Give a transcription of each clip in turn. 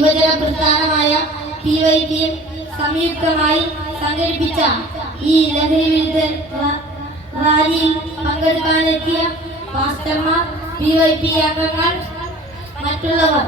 യുവജന പ്രസ്ഥാനമായ PYPയും സംയുക്തമായി സംഘടിപ്പിച്ച ഈ ലഹരി വിരുദ്ധ റാലിയിൽ പങ്കെടുക്കാനെത്തിയ പാസ്റ്റർമാർ, PYP അംഗങ്ങൾ, മറ്റുള്ളവർ,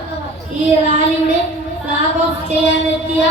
ഈ റാലിയുടെ ഫ്ലാഗ് ഓഫ് ചെയ്യാനെത്തിയ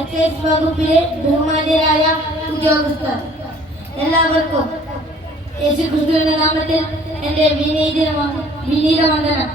എക്സൈസ് വകുപ്പിലെ ബഹുമാന്യരായ ഉദ്യോഗസ്ഥർ, എല്ലാവർക്കും യേശുക്രിസ്തുവിന്റെ നാമത്തിൽ എന്റെ വിനീത വന്ദനം.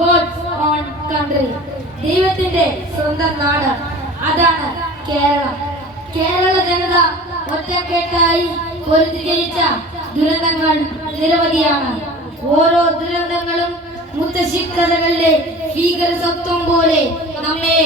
ഗോഡ്സ് ഓൺ കൺട്രി, ദൈവത്തിന്റെ സ്വന്തം നാട്, അതാണ് കേരളം. കേരള ജനത ഒറ്റക്കെട്ടായി പൊരുതി ജയിച്ച ദുരന്തങ്ങൾ നിരവധിയാണ്. ഓരോ ദുരന്തങ്ങളും മുത്തശ്ശിക്കഥകളിലെ ഭീകര സ്വത്വം പോലെ നമ്മെ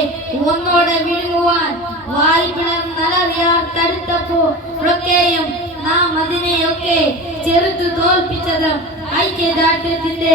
ഒന്നോടെ വിഴുങ്ങുവാൻ വായ്പിളർന്നലറിയാൻ തടുത്തപ്പോഴൊക്കെയും നാം അതിനെയൊക്കെ ചെറുത്തു തോൽപ്പിച്ചത് ഐക്യദാർഢ്യത്തിന്റെ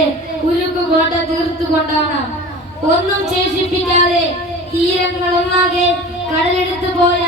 ഉരുക്കുകോട്ട തീർത്തുകൊണ്ടാണ്. ഒന്നും ശേഷിപ്പിക്കാതെ തീരങ്ങളൊന്നാകെ കടലെടുത്തു പോയ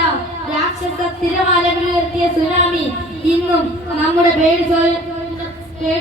രാക്ഷസ തിരമാലകൾ ഉയർത്തിയ സുനാമി ഇന്നും നമ്മുടെ പേടി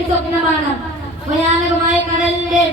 സ്വപ്നമാണ്. ഭയാനകമായ കടലിന്റെ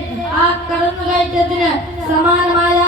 ആ കടന്നുകയറ്റത്തിന് സമാനമായ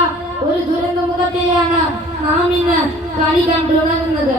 ഒരു ദുരന്തമുഖത്തെയാണ് നാം ഇന്ന് കണി കണ്ടുണരുന്നത്.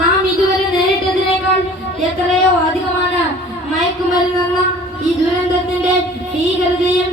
നാം ഇതുവരെ നേരിട്ടതിനേക്കാൾ എത്രയോ അധികമാണ് മയക്കുമരുന്നെന്ന ഈ ദുരന്തത്തിന്റെ ഭീകരതയും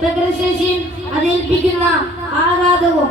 പ്രകൃതിശേഷിയും അതേൽപ്പിക്കുന്ന ആഘാതവും.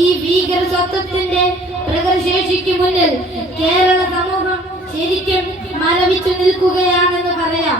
ഈ ഭീകര സ്വത്വത്തിന്റെ പ്രകൃതിശേഷിക്ക് മുന്നിൽ കേരള സമൂഹം ശരിക്കും മരവിച്ചു നിൽക്കുകയാണെന്ന് പറയാം.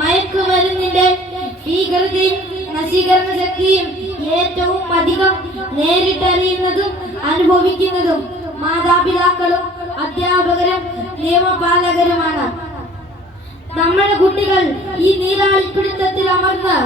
മയക്കുമരുന്നിന്റെ ഭീകരതയും നശീകരണ ശക്തിയും ഏറ്റവും അധികം നേരിട്ടറിയുന്നതും അനുഭവിക്കുന്നതും മാതാപിതാക്കളും അധ്യാപകരും നിയമപാലകരുമാണ്. നമ്മുടെ കുട്ടികൾ ഈ നീരാളിപ്പിടുത്തത്തിൽ അമർന്ന്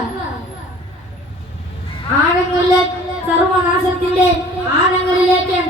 ആഴങ്ങളിലെ സർവനാശത്തിന്റെ ആഴങ്ങളിലേക്ക്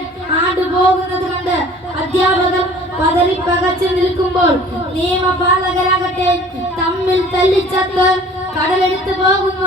ആണ്ടുപോകുന്നത് കണ്ട് അധ്യാപകർ പതറിപ്പകച്ചു നിൽക്കുമ്പോൾ നിയമപാലകരാകട്ടെ തമ്മിൽ തല്ലിച്ചത്ത് കടലെടുത്തു പോകുന്ന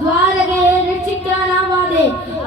ദ്വാരകയെ രക്ഷിക്കാനാവാതെ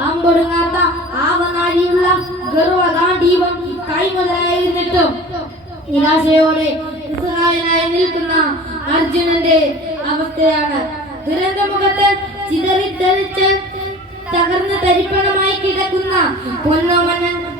അമ്പൊടുങ്ങാത്ത ആവനാഴിയുള്ള ഗർവഗാന്ധീവൻ കൈമുതലായിരുന്നിട്ടും നിരാശയോടെ നിസ്സഹായനായി നിൽക്കുന്ന അർജുനന്റെ അവസ്ഥയാണ്. ദുരന്തമുഖത്ത് ചിതറിത്തെറിച്ച് തകർന്ന് തരിപ്പണമായി കിടക്കുന്ന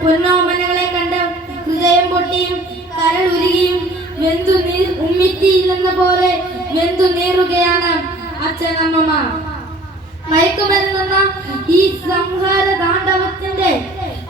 പൊന്നോമനകളെ കണ്ട് ഹൃദയം പൊട്ടിയും കരളുരുകിയും ഉമ്മിത്തിയില്ലെന്ന പോലെ വെന്തു നീറുകയാണ് അച്ഛനമ്മമാർ. മയക്കുമരുന്നെന്ന ഈ സംഹാര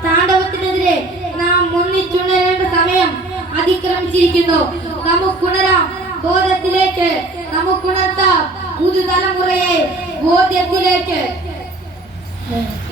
താണ്ഡവത്തിനെതിരെ നാം ഒന്നിച്ചുണരേണ്ട സമയം അതിക്രമിച്ചിരിക്കുന്നു. നമുക്കുണരാം ബോധത്തിലേക്ക്, നമുക്കുണർത്താം പുതുതലമുറയെ ബോധ്യത്തിലേക്ക്.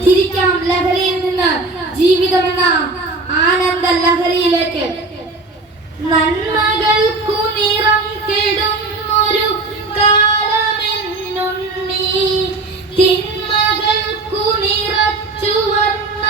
തിരിക്കാം ലഹരിയിൽ നിന്ന് ജീവിതമെന്ന ആനന്ദ ലഹരിയിലേക്ക്. നന്മകൾക്കു നിറം കെടുന്നൊരു കാലമെന്നുണ്ണി, തിന്മകൾക്കു നിറച്ചു വർണ്ണ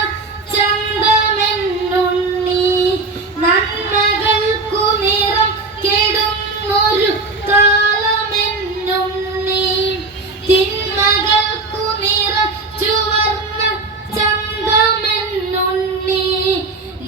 ചന്തമെന്നുണ്ണി. നന്മകൾക്കു നിറം കെടുന്നൊരു കാലമെന്നുണ്ണി, തിന്മകൾക്കു നിറച്ചു വർണ്ണ ചന്തമെന്നുണ്ണി.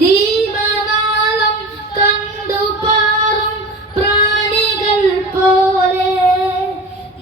ദീപനാളം കണ്ടുപാറും പ്രാണികൾ പോലെ,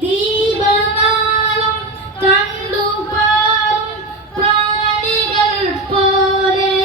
ദീപനാളം കണ്ടുപാറും പ്രാണികൾ പോലെ.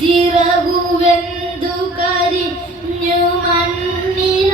ചിറകുവെന്തു കരിഞ്ഞു മണ്ണിലടിഞ്ഞിടലുണ്ണി,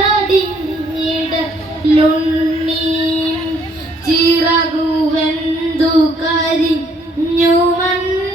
ചിറകുവെന്തു കരിഞ്ഞു മണ്ണിലടിഞ്ഞിടലുണ്ണി.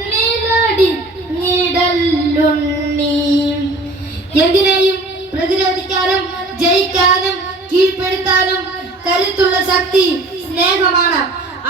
എന്തിനേയും പ്രതിരോധിക്കാനും ജയിക്കാനും കീഴ്പ്പെടുത്താനും കരുത്തുള്ള ശക്തി സ്നേഹമാണ്.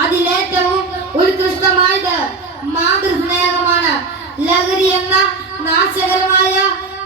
അതിലേറ്റവും ഉത്കൃഷ്ടമായത് മാതൃസ്നേഹമാണ്. ലഹരി എന്ന നാശകരമായ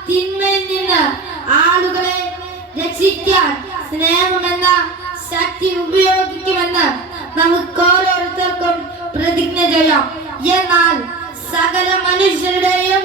തിന്മയിൽ നിന്ന് ആളുകളെ രക്ഷിക്കാൻ സ്നേഹമെന്ന ശക്തി ഉപയോഗിക്കുമെന്ന് നമുക്ക് ഓരോരുത്തർക്കും പ്രതിജ്ഞ ചെയ്യാം. എന്നാൽ സകല മനുഷ്യരുടെയും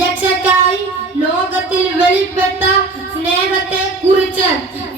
രക്ഷയ്ക്കായി ലോകത്തിൽ വെളിപ്പെട്ട സ്നേഹത്തെ കുറിച്ച്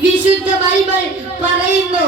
വിശുദ്ധ ബൈബിൾ പറയുന്നു.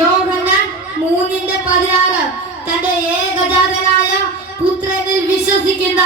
യോഹന്നാൻ 3:16 തന്റെ ഏകജാതനായ പുത്രനിൽ വിശ്വസിക്കുന്ന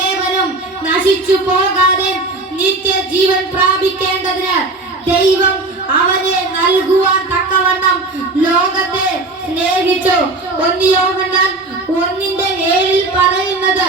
ഏവനും നശിച്ചു പോകാതെ നിത്യജീവൻ പ്രാപിക്കേണ്ടതിന് ദൈവം അവനെ നൽകുവാൻ തക്കവണ്ണം ലോകത്തെ സ്നേഹിച്ചു. 1 യോഹന്നാൻ 1:7 പറയുന്നത്,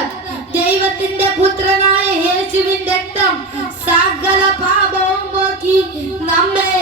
ദൈവത്തിന്റെ പുത്രനായ യേശുവിന്റെ രക്തം സകല പാപവും പോക്കി നമ്മെ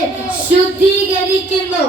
ശുദ്ധീകരിക്കുന്നു.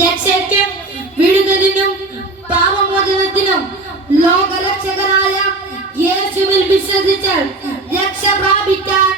രക്ഷയ്ക്കും വിടുതലിനും പാപമോചനത്തിനും ലോകരക്ഷകനായ യേശുവിൽ വിശ്വസിച്ച് രക്ഷ പ്രാപിക്കാൻ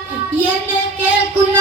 എന്നെ കേൾക്കുന്ന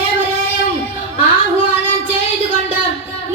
ഏവരെയും ആഹ്വാനം ചെയ്തുകൊണ്ട്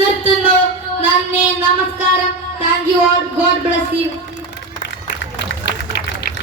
നിർത്തുന്നു. നന്ദി, നമസ്കാരം. Thank you all. God bless you.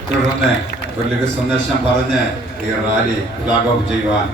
തുടർന്ന് ഒരു ലഘു സന്ദേശം പറഞ്ഞ് ഈ റാലി ഫ്ലാഗ് ഓഫ് ചെയ്യുവാൻ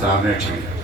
സാറിനെ ക്ഷണിക്കും.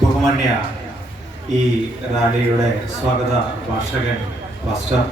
ബഹുമാന്യ ഈ റാലിയുടെ സ്വാഗത ഭാഷകൻ പാസ്റ്റർ,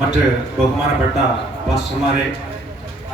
മറ്റ് ബഹുമാനപ്പെട്ട പാസ്റ്റർമാരെ,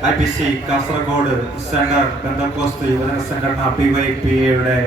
IPC കാസർഗോഡ് സെൻട്രൽ പെന്തക്കോസ്ത് യുവജന സംഘടന PYPA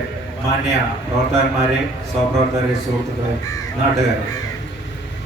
മാന്യ പ്രവർത്തകന്മാരെ, സഹപ്രവർത്തകരെ, സുഹൃത്തുക്കളെ, നാട്ടുകാരെ,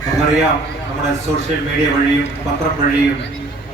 നമുക്കറിയാം നമ്മുടെ സോഷ്യൽ മീഡിയ വഴിയും പത്രം വഴിയും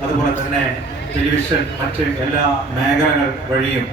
അതുപോലെ തന്നെ ടെലിവിഷൻ മറ്റ് എല്ലാ മേഖലകൾ വഴിയും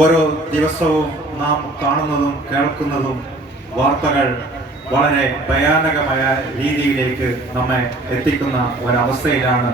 ഓരോ ദിവസവും നാം കാണുന്നതും കേൾക്കുന്നതും വാർത്തകൾ വളരെ ഭയാനകമായ രീതിയിലേക്ക് നമ്മെ എത്തിക്കുന്ന ഒരവസ്ഥയിലാണ്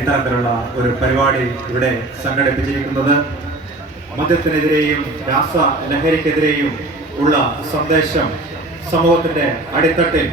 ഇത്തരത്തിലുള്ള ഒരു പരിപാടി ഇവിടെ സംഘടിപ്പിച്ചിരിക്കുന്നത്. മദ്യത്തിനെതിരെയും രാസലഹരിക്കെതിരെയും ഉള്ള സന്ദേശം സമൂഹത്തിന്റെ അടിത്തട്ടിൽ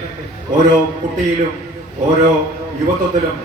ഓരോ കുട്ടിയിലും ഓരോ യുവത്വത്തിലും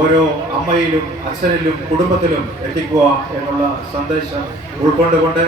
ഓരോ അമ്മയിലും അച്ഛനിലും കുടുംബത്തിലും എത്തിക്കുക എന്നുള്ള സന്ദേശം ഉൾക്കൊണ്ടുകൊണ്ട്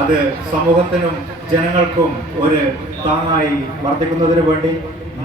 അത് സമൂഹത്തിനും ജനങ്ങൾക്കും ഒരു താങ്ങായി വർദ്ധിക്കുന്നതിന് വേണ്ടി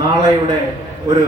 നാളെയുടെ ഒരു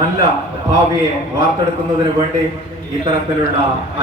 നല്ല ഭാവിയെ വാർത്തെടുക്കുന്നതിന് വേണ്ടി ഇത്തരത്തിലുള്ള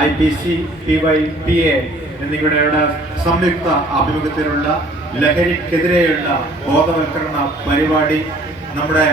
IPC PYPA എന്നിവയുടെ സംയുക്ത ആഭിമുഖ്യത്തിലുള്ള ലഹരിക്കെതിരെയുള്ള ബോധവൽക്കരണ പരിപാടി നമ്മുടെ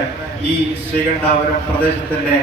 ഈ ശ്രീകണ്ഠാപുരം പ്രദേശത്തിന്റെ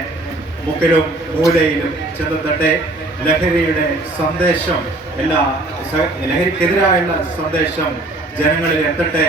മുക്കിലും മൂലയിലും ചെന്നെത്തട്ടെ. ലഹരിയുടെ സന്ദേശം ലഹരിക്കെതിരായുള്ള സന്ദേശം ജനങ്ങളിൽ എത്തട്ടെ.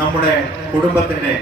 നമ്മുടെ കുടുംബത്തിന്റെ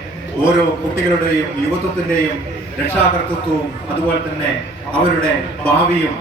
ഓരോ കുട്ടികളുടെയും യുവത്വത്തിന്റെയും രക്ഷാകർതൃത്വവും അതുപോലെ തന്നെ അവരുടെ ഭാവിയും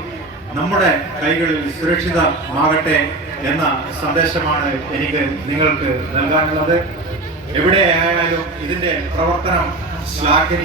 നമ്മുടെ കൈകളിൽ സുരക്ഷിതമാകട്ടെ എന്ന സന്ദേശമാണ് എനിക്ക് നിങ്ങൾക്ക് നൽകാനുള്ളത്. എവിടെയായാലും ഇതിന്റെ പ്രവർത്തനം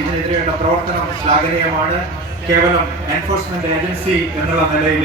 ഇതിനെതിരെയുള്ള പ്രവർത്തനം ശ്ലാഘനീയമാണ്. കേവലം എൻഫോഴ്സ്മെന്റ് ഏജൻസി എന്നുള്ള നിലയിൽ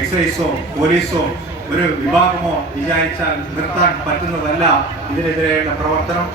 എക്സൈസോ പോലീസോ ഒരു വിഭാഗമോ വിചാരിച്ചാൽ നിർത്താൻ പറ്റുന്നതല്ല ഇതിനെതിരെയുള്ള പ്രവർത്തനം.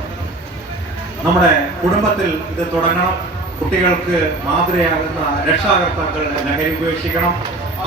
നമ്മുടെ കുടുംബത്തിൽ ഇത് തുടങ്ങണം. കുട്ടികൾക്ക് മാതൃയാകുന്ന രക്ഷാകർത്താക്കൾ ലഹരി ഉപേക്ഷിക്കണം.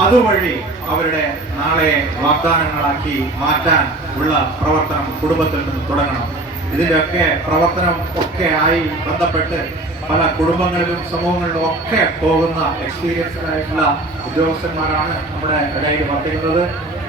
അതുവഴി അവരുടെ നാളെ വാഗ്ദാനങ്ങളാക്കി മാറ്റാൻ ഉള്ള പ്രവർത്തനം കുടുംബത്തിൽ നിന്ന് തുടങ്ങണം. ഇതിൻ്റെയൊക്കെ പ്രവർത്തനം ഒക്കെ ആയി ബന്ധപ്പെട്ട് പല കുടുംബങ്ങളിലും സമൂഹങ്ങളിലും ഒക്കെ പോകുന്ന എക്സ്പീരിയൻസ്ഡ് ആയിട്ടുള്ള ഉദ്യോഗസ്ഥന്മാരാണ് നമ്മുടെ ഇടയിൽ വർത്തിക്കുന്നത്.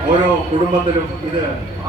ഓരോ കുടുംബത്തിലും ഇത്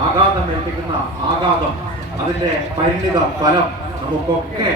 ആഘാതം ഏൽപ്പിക്കുന്ന ആഘാതം, അതിൻ്റെ പരിണിത ഫലം നമുക്കൊക്കെ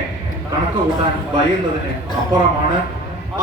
കണക്ക് കൂട്ടാൻ കഴിയുന്നതിന് അപ്പുറമാണ്.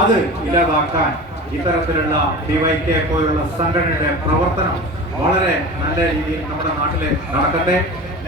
അത് ഇല്ലാതാക്കാൻ ഇത്തരത്തിലുള്ള PYK പോലുള്ള സംഘടനയുടെ പ്രവർത്തനം വളരെ നല്ല രീതിയിൽ നമ്മുടെ നാട്ടിൽ നടക്കട്ടെ.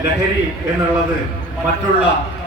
ലഹരി എന്നുള്ളത്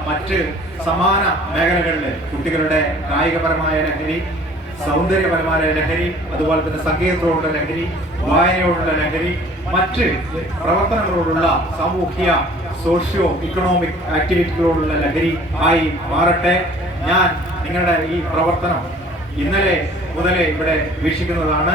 മറ്റ് സമാന മേഖലകളിലെ കുട്ടികളുടെ കായികപരമായ ലഹരി, സൗന്ദര്യപരമായ ലഹരി, അതുപോലെ തന്നെ സംഗീതത്തോടുള്ള ലഹരി, വായനയോടുള്ള ലഹരി, മറ്റ് പ്രവർത്തനങ്ങളോടുള്ള സാമൂഹ്യ സോഷ്യോ ഇക്കണോമിക് ആക്ടിവിറ്റികളോടുള്ള ലഹരി ആയി മാറട്ടെ. ഞാൻ നിങ്ങളുടെ ഈ പ്രവർത്തനം ഇന്നലെ മുതലേ ഇവിടെ വീക്ഷിക്കുന്നതാണ്.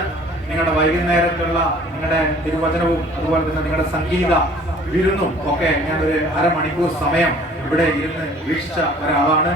നിങ്ങളുടെ വൈകുന്നേരത്തുള്ള നിങ്ങളുടെ തിരുവചനവും അതുപോലെ തന്നെ നിങ്ങളുടെ സംഗീത വിരുന്നും ഒക്കെ ഞാനൊരു അരമണിക്കൂർ സമയം ഇവിടെ ഇരുന്ന് വീക്ഷിച്ച ഒരാളാണ്.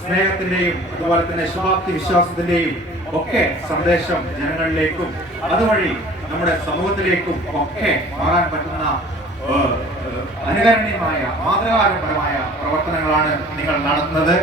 സ്നേഹത്തിന്റെയും അതുപോലെ തന്നെ ശുഭാപ്തി വിശ്വാസത്തിന്റെയും ഒക്കെ സന്ദേശം ജനങ്ങളിലേക്കും അതുവഴി നമ്മുടെ സമൂഹത്തിലേക്കും ഒക്കെ മാറാൻ പറ്റുന്ന അനുകരണീയമായ മാതൃകാപരമായ പ്രവർത്തനങ്ങളാണ് നിങ്ങൾ നടത്തുന്നത്.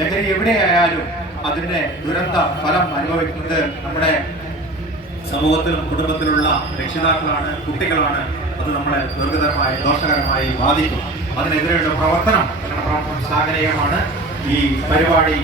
ലഹരി എവിടെയായാലും അതിന്റെ ദുരന്ത ഫലം അനുഭവിക്കുന്നത് നമ്മുടെ സമൂഹത്തിലും കുടുംബത്തിലുള്ള രക്ഷിതാക്കളാണ്, കുട്ടികളാണ്. അത് നമ്മളെ ദീർഘതരമായി ദോഷകരമായി ബാധിക്കും. അതിനെതിരെയുള്ള പ്രവർത്തനം ശ്ലാഘനീയമാണ്. ഈ പരിപാടി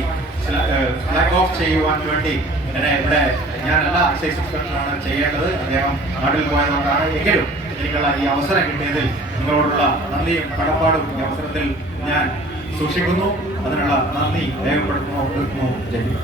ഫ്ലാഗ് ഓഫ് ചെയ്യുവാൻ വേണ്ടി ഇവിടെ ഞാനല്ല എക്സൈസ് ഇൻസ്പെക്ടറാണ് ചെയ്യേണ്ടത്. അദ്ദേഹം നാട്ടിൽ പോയതുകൊണ്ടാണ്. എങ്കിലും എനിക്കുള്ള ഈ അവസരം കിട്ടിയതിൽ നിങ്ങളോടുള്ള നന്ദിയും കടപ്പാടും ഈ അവസരത്തിൽ ഞാൻ സൂക്ഷിക്കുന്നു. അതിനുള്ള നന്ദി രേഖപ്പെടുത്തുന്നു. ജയ്.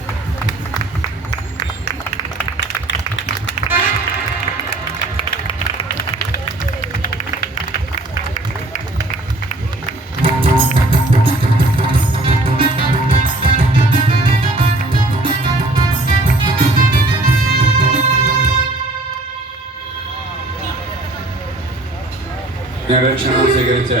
ഞങ്ങളുടെ ക്ഷണം സ്വീകരിച്ച്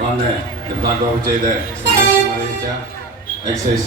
വന്ന് ഫ്ലാഗ് ഓഫ് ചെയ്ത് സന്ദേശം അറിയിച്ച എക്സൈസ്